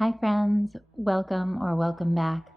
Hi friends, welcome back.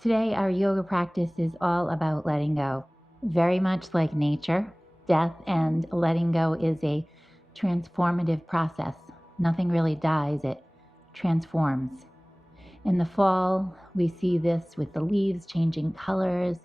Today our yoga practice is all about letting go. Very much like nature, death and letting go is a transformative process. Nothing really dies, it transforms. In the fall, we see this with the leaves changing colors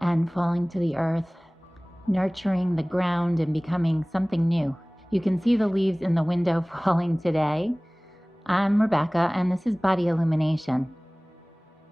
and falling to the earth, nurturing the ground and becoming something new. You can see the leaves in the window falling today. I'm Rebecca, and this is Body Illumination.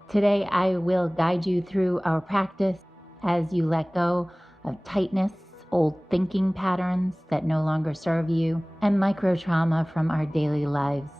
Today, I will guide you through our practice as you let go of tightness, old thinking patterns that no longer serve you, and micro trauma from our daily lives.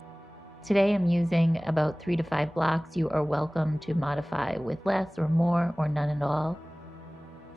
Today, I'm using about 3 to 5 blocks. You are welcome to modify with less or more or none at all.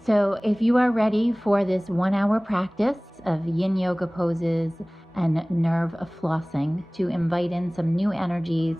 So if you are ready for this 1-hour practice of yin yoga poses and nerve flossing to invite in some new energies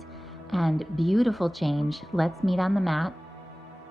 and beautiful change, let's meet on the mat.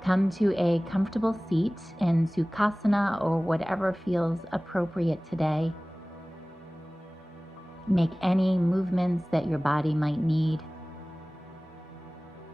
Come to a comfortable seat in Sukhasana or whatever feels appropriate today. Make any movements that your body might need.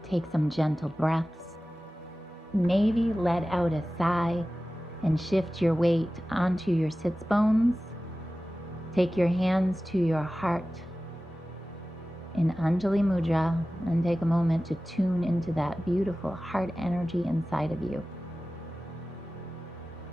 Take some gentle breaths. Maybe let out a sigh and shift your weight onto your sits bones. Take your hands to your heart in Anjali Mudra and take a moment to tune into that beautiful heart energy inside of you.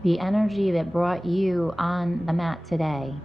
The energy that brought you on the mat today.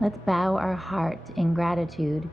Let's bow our heart in gratitude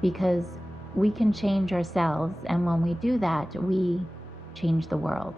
because we can change ourselves, and when we do that, we change the world.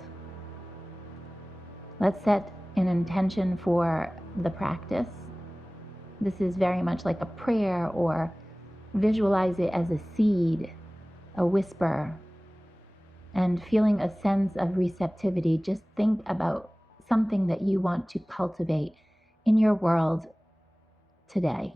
Let's set an intention for the practice. This is very much like a prayer, or visualize it as a seed, a whisper, and feeling a sense of receptivity. Just think about something that you want to cultivate in your world today.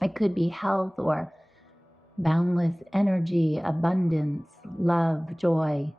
It could be health or boundless energy, abundance, love, joy.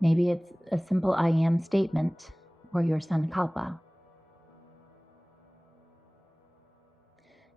Maybe it's a simple I am statement or your sankalpa.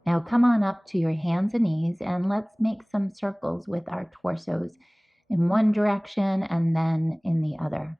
Now come on up to your hands and knees and let's make some circles with our torsos in one direction and then in the other.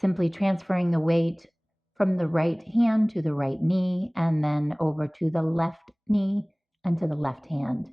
Simply transferring the weight from the right hand to the right knee and then over to the left knee and to the left hand,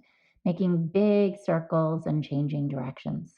making big circles and changing directions.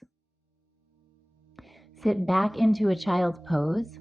Sit back into a child's pose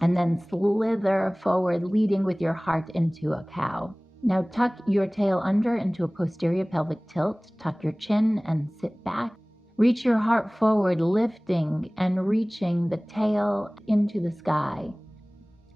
and then slither forward, leading with your heart into a cow. Now tuck your tail under into a posterior pelvic tilt, tuck your chin and sit back. Reach your heart forward, lifting and reaching the tail into the sky.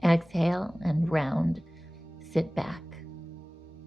Exhale and round, sit back.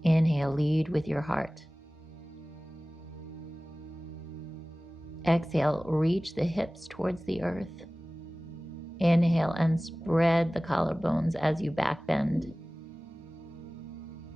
Inhale, lead with your heart. Exhale, reach the hips towards the earth. Inhale and spread the collarbones as you back bend.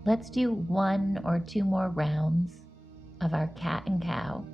Let's do 1 or 2 more rounds of our cat and cow.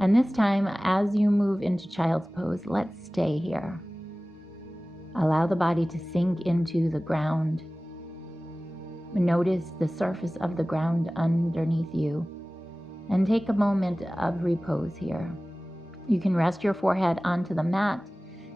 And this time, as you move into child's pose, let's stay here. Allow the body to sink into the ground. Notice the surface of the ground underneath you. And take a moment of repose here. You can rest your forehead onto the mat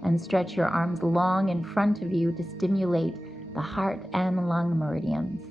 and stretch your arms long in front of you to stimulate the heart and lung meridians.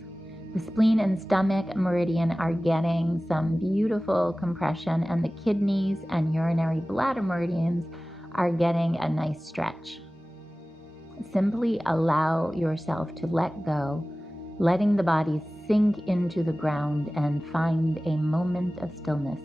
The spleen and stomach meridian are getting some beautiful compression, and the kidneys and urinary bladder meridians are getting a nice stretch. Simply allow yourself to let go, letting the body sink into the ground and find a moment of stillness.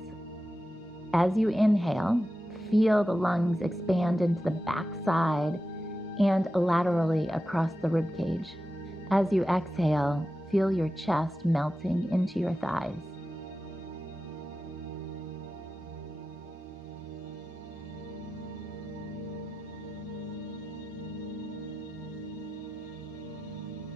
As you inhale, feel the lungs expand into the backside and laterally across the rib cage. As you exhale, feel your chest melting into your thighs.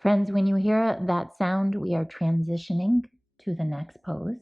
Friends, when you hear that sound, we are transitioning to the next pose.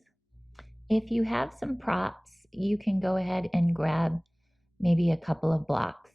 If you have some props, you can go ahead and grab maybe a couple of blocks.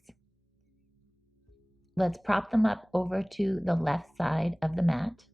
Let's prop them up over to the left side of the mat.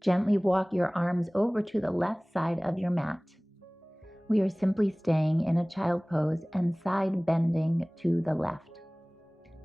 Gently walk your arms over to the left side of your mat. We are simply staying in a child pose and side bending to the left.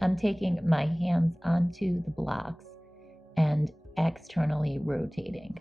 I'm taking my hands onto the blocks and externally rotating.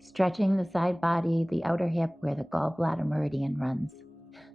Stretching the side body, the outer hip where the gallbladder meridian runs.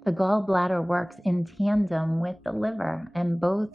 The gallbladder works in tandem with the liver, and both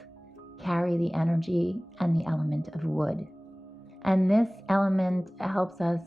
carry the energy and the element of wood. And this element helps us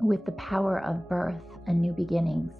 with the power of birth and new beginnings,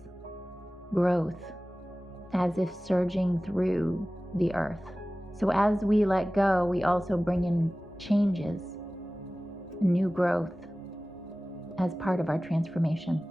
growth, as if surging through the earth. So as we let go, we also bring in changes, new growth as part of our transformation.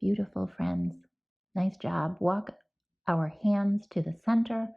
Beautiful, friends. Nice job. Walk our hands to the center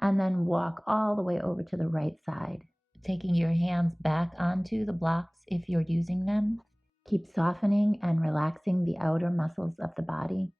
and then walk all the way over to the right side. Taking your hands back onto the blocks if you're using them. Keep softening and relaxing the outer muscles of the body.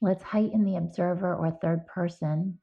Let's heighten the observer or third person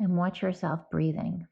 and watch yourself breathing.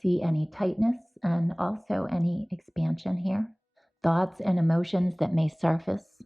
See any tightness and also any expansion here. Thoughts and emotions that may surface.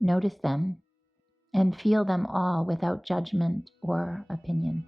Notice them and feel them all without judgment or opinion.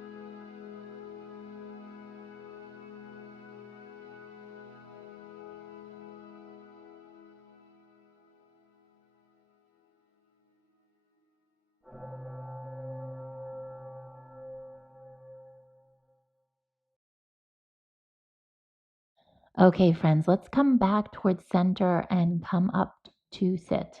Okay, friends, let's come back towards center and come up to sit.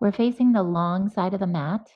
We're facing the long side of the mat.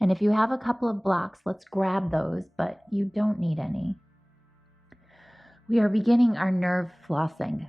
And if you have a couple of blocks, let's grab those, but you don't need any. We are beginning our nerve flossing.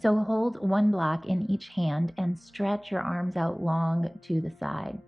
So hold one block in each hand and stretch your arms out long to the side.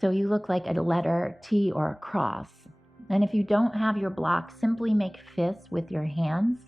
So you look like a letter T or a cross. And if you don't have your block, simply make fists with your hands.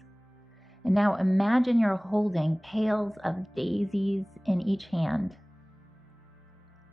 And now imagine you're holding pails of daisies in each hand.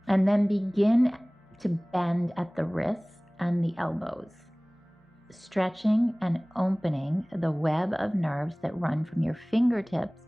And then begin to bend at the wrists and the elbows, stretching and opening the web of nerves that run from your fingertips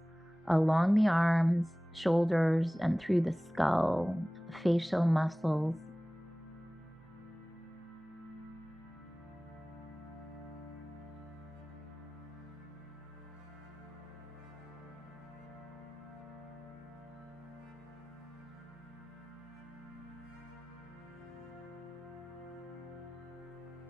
along the arms, shoulders, and through the skull, facial muscles.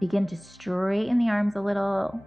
Begin to straighten the arms a little.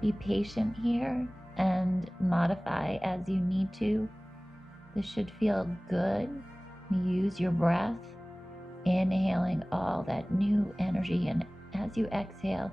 Be patient here and modify as you need to. This should feel good. Use your breath, inhaling all that new energy, and as you exhale,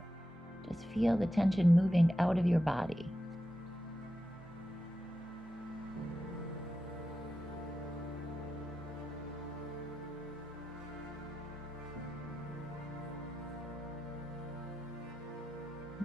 just feel the tension moving out of your body.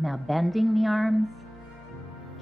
Now bending the arms,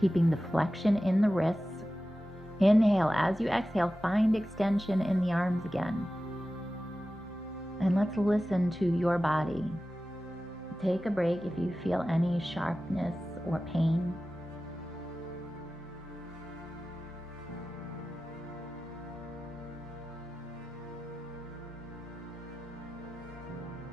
keeping the flexion in the wrists. Inhale. As you exhale, find extension in the arms again. And let's listen to your body. Take a break if you feel any sharpness or pain.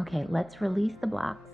Okay, let's release the blocks.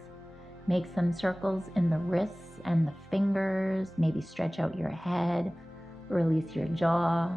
Make some circles in the wrists and the fingers. Maybe stretch out your head. Release your jaw.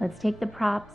Let's take the props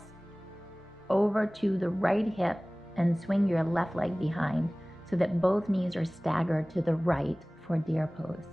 over to the right hip and swing your left leg behind so that both knees are staggered to the right for deer pose.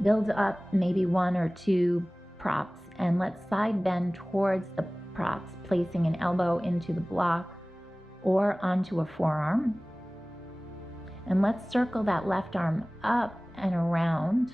Build up maybe one or two props and let's side bend towards the props, placing an elbow into the block or onto a forearm. And let's circle that left arm up and around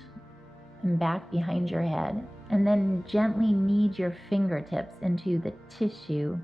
and back behind your head. And then gently knead your fingertips into the tissue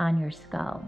on your skull.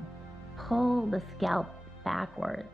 Pull the scalp backwards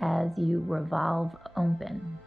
as you revolve open.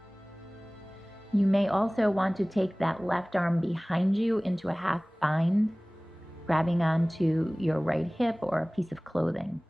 You may also want to take that left arm behind you into a half bind, grabbing onto your right hip or a piece of clothing.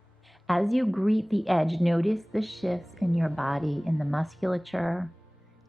As you greet the edge, notice the shifts in your body, in the musculature,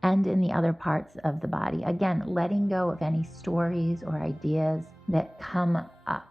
and in the other parts of the body. Again, letting go of any stories or ideas that come up.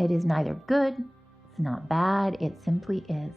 It is neither good, it's not bad, it simply is.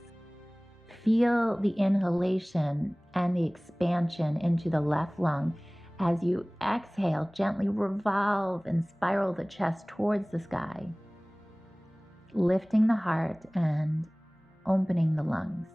Feel the inhalation and the expansion into the left lung. As you exhale, gently revolve and spiral the chest towards the sky, lifting the heart and opening the lungs.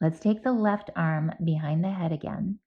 Let's take the left arm behind the head again.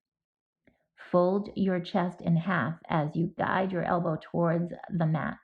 Fold your chest in half as you guide your elbow towards the mat,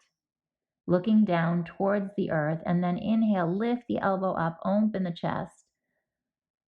looking down towards the earth, and then inhale, lift the elbow up, open the chest.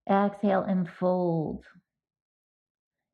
Exhale and fold.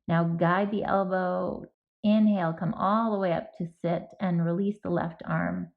Now guide the elbow. Inhale, come all the way up to sit and release the left arm.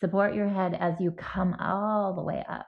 Support your head as you come all the way up.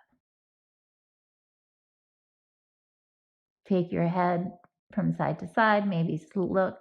Take your head from side to side, maybe look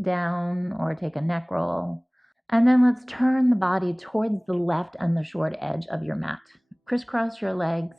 down or take a neck roll. And then let's turn the body towards the left and the short edge of your mat. Crisscross your legs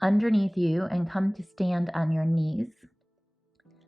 underneath you and come to stand on your knees.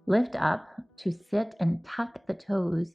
Lift up to sit and tuck the toes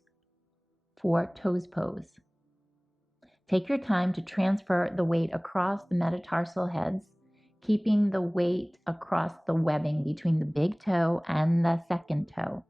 for toes pose. Take your time to transfer the weight across the metatarsal heads, keeping the weight across the webbing between the big toe and the second toe.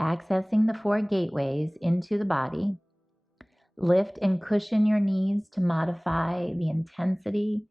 Accessing the 4 gateways into the body. Lift and cushion your knees to modify the intensity.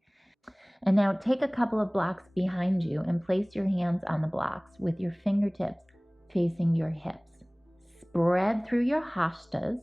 And now take a couple of blocks behind you and place your hands on the blocks with your fingertips facing your hips. Spread through your hastas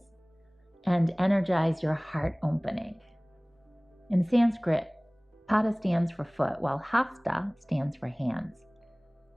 and energize your heart opening. In Sanskrit, pada stands for foot, while hasta stands for hands.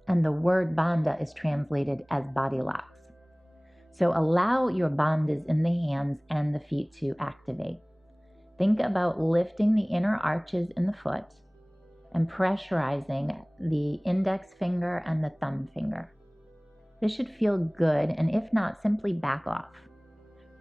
And the word bandha is translated as body locks. So allow your bandhas in the hands and the feet to activate. Think about lifting the inner arches in the foot and pressurizing the index finger and the thumb finger. This should feel good, and if not, simply back off.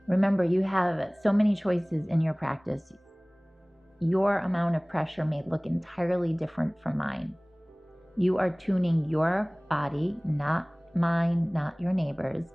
Remember, you have so many choices in your practice. Your amount of pressure may look entirely different from mine. You are tuning your body, not mine, not your neighbor's.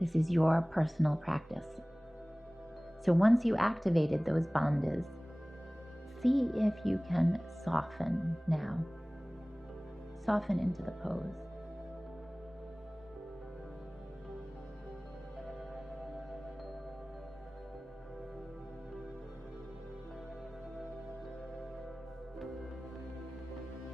This is your personal practice. So once you activated those bandhas, see if you can soften now. Soften into the pose.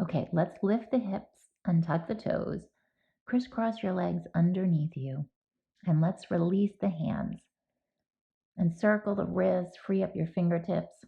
Okay, let's lift the hips, untuck the toes, crisscross your legs underneath you, and let's release the hands. Encircle the wrists, free up your fingertips.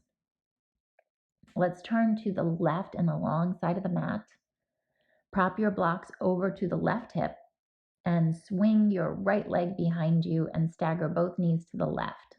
Let's turn to the left and the long side of the mat. Prop your blocks over to the left hip and swing your right leg behind you and stagger both knees to the left.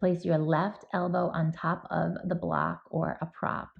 Place your left elbow on top of the block or a prop,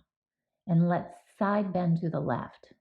and let's side bend to the left.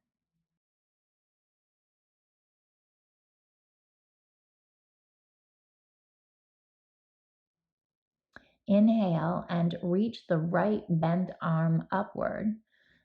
Inhale and reach the right bent arm upward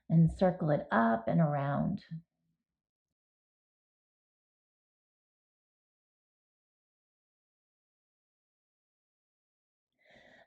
and circle it up and around.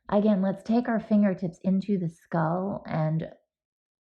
Again, let's take our fingertips into the skull and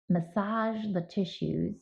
massage the tissues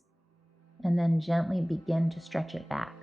and then gently begin to stretch it back.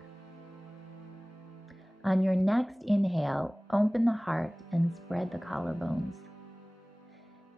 On your next inhale, open the heart and spread the collarbones.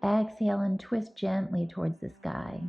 Exhale and twist gently towards the sky.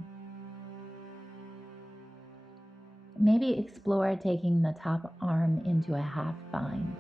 Maybe explore taking the top arm into a half bind.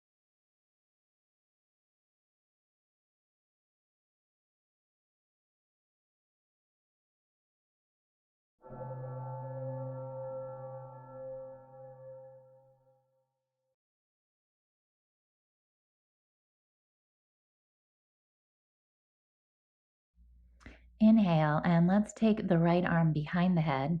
Inhale, and let's take the right arm behind the head.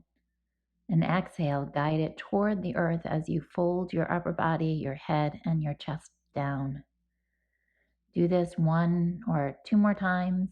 And exhale, guide it toward the earth as you fold your upper body, your head, and your chest down. Do this 1 or 2 more times.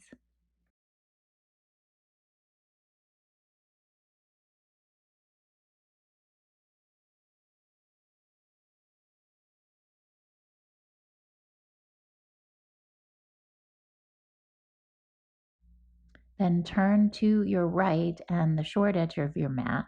Then turn to your right and the short edge of your mat.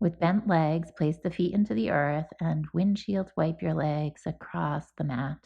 With bent legs, place the feet into the earth and windshield wipe your legs across the mat.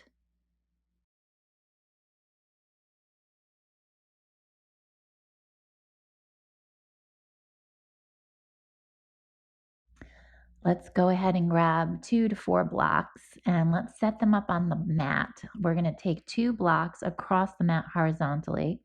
Let's go ahead and grab 2 to 4 blocks and let's set them up on the mat. We're going to take 2 blocks across the mat horizontally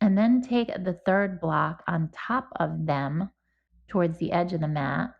and then take the third block on top of them towards the edge of the mat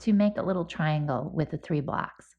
to make a little triangle with the 3 blocks.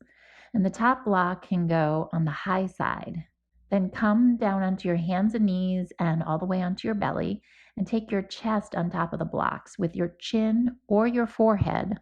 And the top block can go on the high side. Then come down onto your hands and knees and all the way onto your belly and take your chest on top of the blocks with your chin or your forehead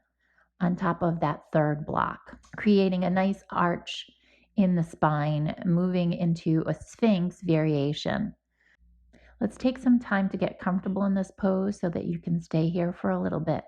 on top of that third block, creating a nice arch in the spine, moving into a Sphinx variation. Let's take some time to get comfortable in this pose so that you can stay here for a little bit.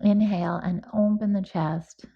Inhale and open the chest.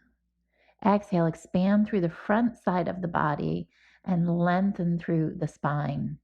Exhale, expand through the front side of the body and lengthen through the spine.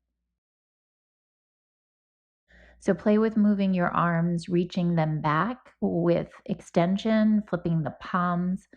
So play with moving your arms, reaching them back with extension, flipping the palms,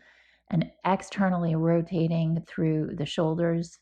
and externally rotating through the shoulders.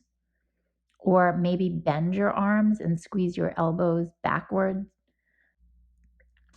Or maybe bend your arms and squeeze your elbows backwards.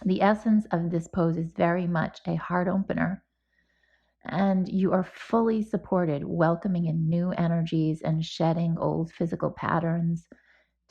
The essence of this pose is very much a heart opener. And you are fully supported, welcoming in new energies and shedding old physical patterns,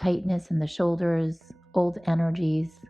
tightness in the shoulders, old energies,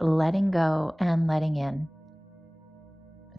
letting go and letting in.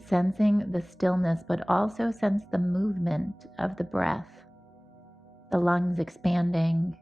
Sensing the stillness, but also sense the movement of the breath, the lungs expanding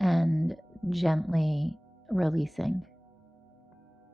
and gently releasing.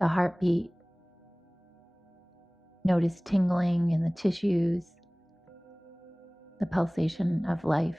The heartbeat, notice tingling in the tissues, the pulsation of life.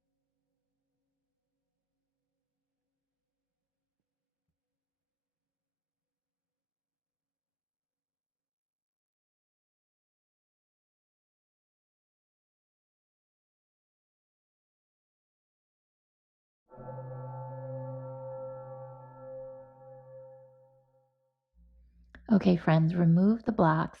Okay, friends, remove the blocks,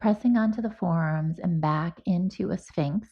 pressing onto the forearms and back into a Sphinx.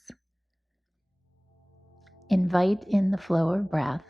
Invite in the flow of breath.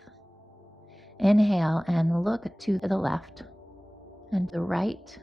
Inhale and look to the left and the right.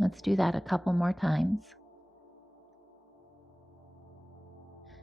Let's do that a couple more times.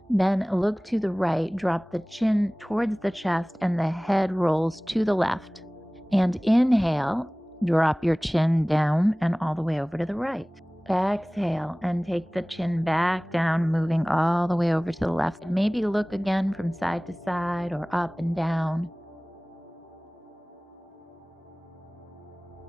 Then look to the right, drop the chin towards the chest and the head rolls to the left. And inhale, drop your chin down and all the way over to the right. Exhale and take the chin back down, moving all the way over to the left. Maybe look again from side to side or up and down.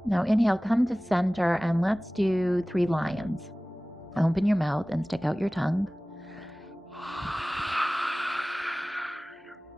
Now inhale, come to center, and let's do 3 lions. Open your mouth and stick out your tongue.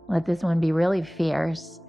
Let this one be really fierce.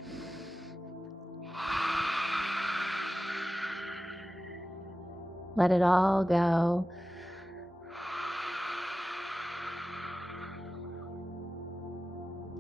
Let it all go.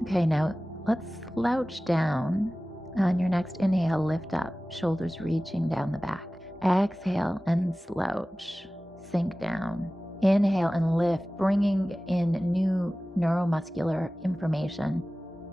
Okay, now let's slouch down. On your next inhale, lift up, shoulders reaching down the back. Exhale and slouch, sink down. Inhale and lift, bringing in new neuromuscular information.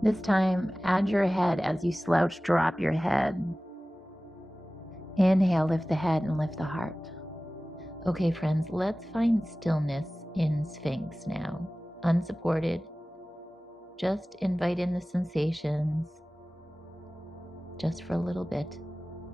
This time, add your head as you slouch, drop your head. Inhale, lift the head and lift the heart. Okay, friends, let's find stillness in Sphinx now. Unsupported. Just invite in the sensations. Just for a little bit.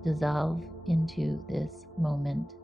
Dissolve into this moment.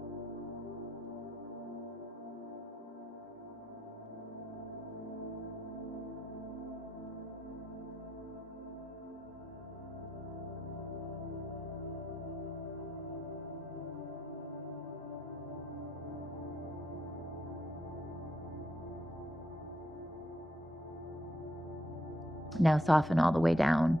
Now soften all the way down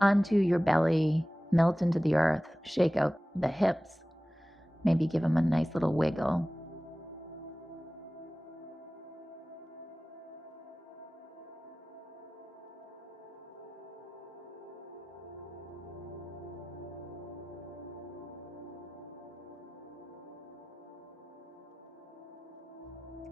onto your belly, melt into the earth, shake out the hips, maybe give them a nice little wiggle.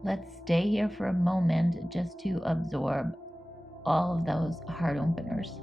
Let's stay here for a moment just to absorb all of those heart openers.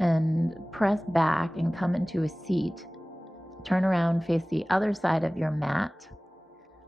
And press back and come into a seat. Turn around, face the other side of your mat.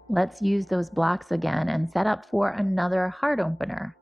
Let's use those blocks again and set up for another heart opener.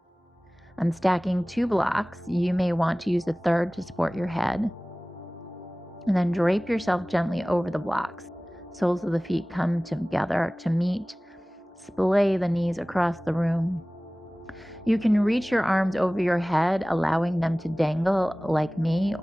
I'm stacking 2 blocks. You may want to use a third to support your head. And then drape yourself gently over the blocks. Soles of the feet come together to meet. Splay the knees across the room. You can reach your arms over your head, allowing them to dangle like me,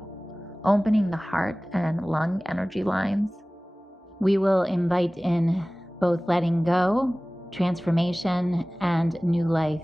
opening the heart and lung energy lines. We will invite in both letting go, transformation, and new life.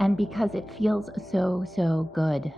And because it feels so, so good.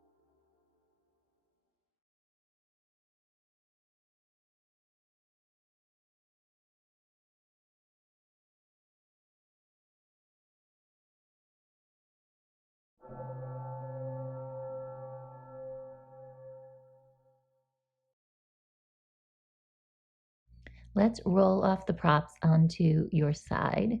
Let's roll off the props onto your side.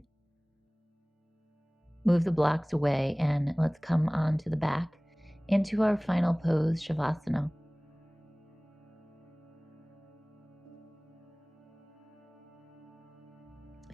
Move the blocks away and let's come onto the back into our final pose, Savasana.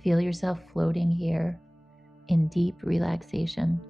Feel yourself floating here in deep relaxation,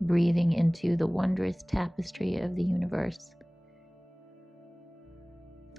breathing into the wondrous tapestry of the universe.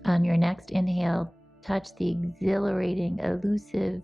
On your next inhale, touch the exhilarating, elusive,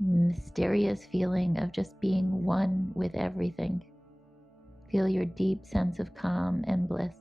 mysterious feeling of just being one with everything. Feel your deep sense of calm and bliss.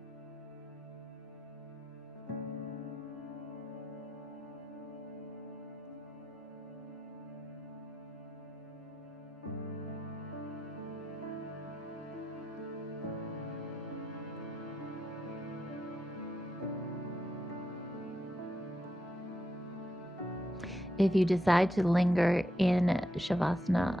If you decide to linger in Shavasana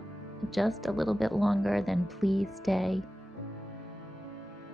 just a little bit longer, then please stay.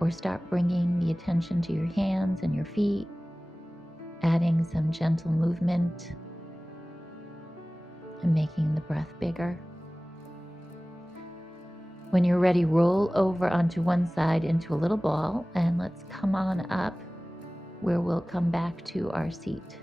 Or start bringing the attention to your hands and your feet, adding some gentle movement and making the breath bigger. When you're ready, roll over onto one side into a little ball, and let's come on up where we'll come back to our seat.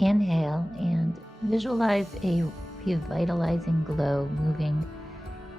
Inhale and visualize a revitalizing glow moving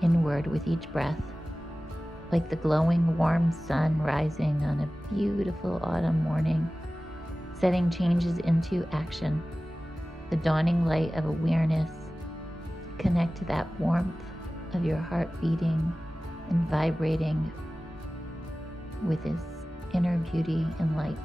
inward with each breath, like the glowing warm sun rising on a beautiful autumn morning, setting changes into action. The dawning light of awareness. Connect to that warmth of your heart beating and vibrating with this inner beauty and light.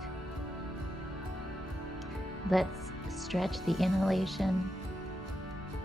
Let's stretch the inhalation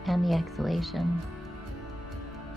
and the exhalation,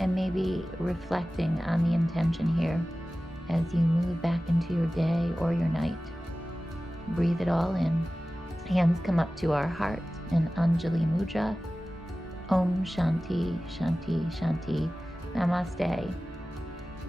and maybe reflecting on the intention here as you move back into your day or your night. Breathe it all in. Hands come up to our heart in Anjali Mudra. Om Shanti, Shanti, Shanti. Namaste.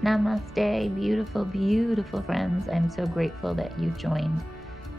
Namaste, beautiful, beautiful friends. I'm so grateful that you joined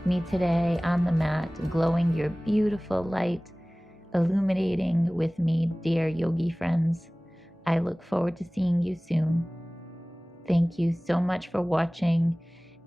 me today on the mat, glowing your beautiful light, illuminating with me, dear yogi friends. I look forward to seeing you soon. Thank you so much for watching.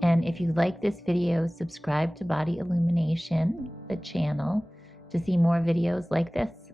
And if you like this video, subscribe to Body Illumination, the channel, to see more videos like this.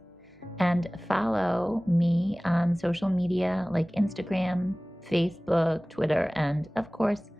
And follow me on social media like Instagram, Facebook, Twitter, and of course,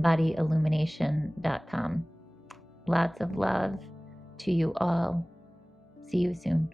bodyillumination.com. Lots of love to you all. See you soon.